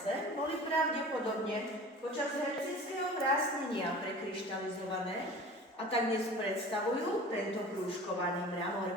palce boli pravdepodobne počas hercického vrásnenia prekryštalizované a tak dnes predstavujú tento krúžkovaný mramor.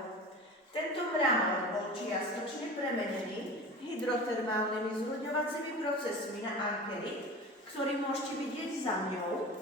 Tento mramor bol čiastočne premenený hydrotermálnymi zhrudňovacími procesmi na ankerit, ktorý môžete vidieť za mňou.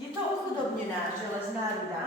Je to ochudobnená železná ruda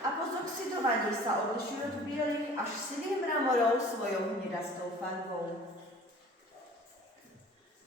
a po zoxidovaní sa odlišuje od bielých až sivých mramorov svojou hnedastou farbou.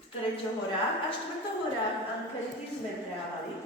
V treťohorách a štvrtohorách ankerity zvetrávali.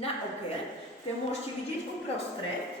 Na oker, ktoré môžete vidieť uprostred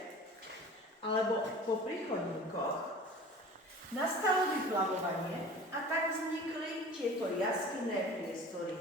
alebo po príchodníkoch, nastalo vyplavovanie a tak vznikli tieto jaskinné priestory.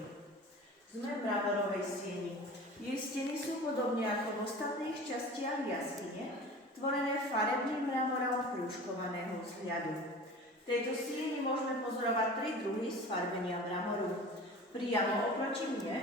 Sme v mramorovej sieni. Jej steny sú podobne ako v ostatných častiach jaskyne, tvorené farebným mramorom krúžkovaného vzhľadu. V tejto sieni môžeme pozorovať 3 druhy sfarbenia mramoru. Priamo oproti mne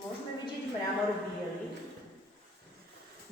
môžeme vidieť mramor biely.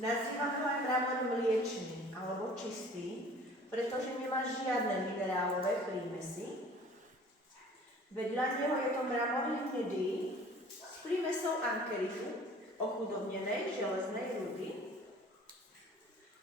Nazývame ho aj mramor mliečný alebo čistý, pretože nemá žiadne minerálové prímesy. Vedľa neho je to mramor hnedý s prímesou ankeritu, ochudobnenej železnej rudy.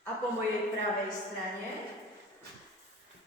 A po mojej pravej strane,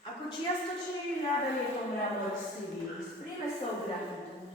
ako čiastočný ľaden, je to mramor sivý s prímesou granitu.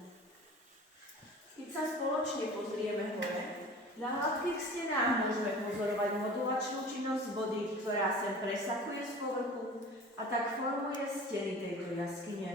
Keď sa spoločne pozrieme hore, na hladkých stenách môžeme pozorovať modulačnú činnosť vody, ktorá sem presakuje z povrchu a tak formuje steny tejto jaskyne.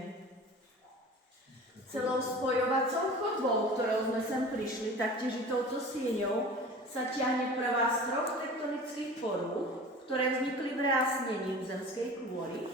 Celou spojovacou chodbou, ktorou sme sem prišli, taktiež touto sieňou, sa ťahne prvá z 3 tektonických porúch, ktoré vznikli vrásnením zemskej kôry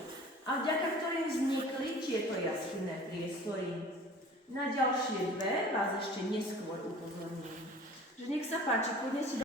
a vďaka ktorým vznikli tieto jaskinné priestory. Na ďalšie 2 vás ešte neskôr upozorním. Že nech sa páči, poďme si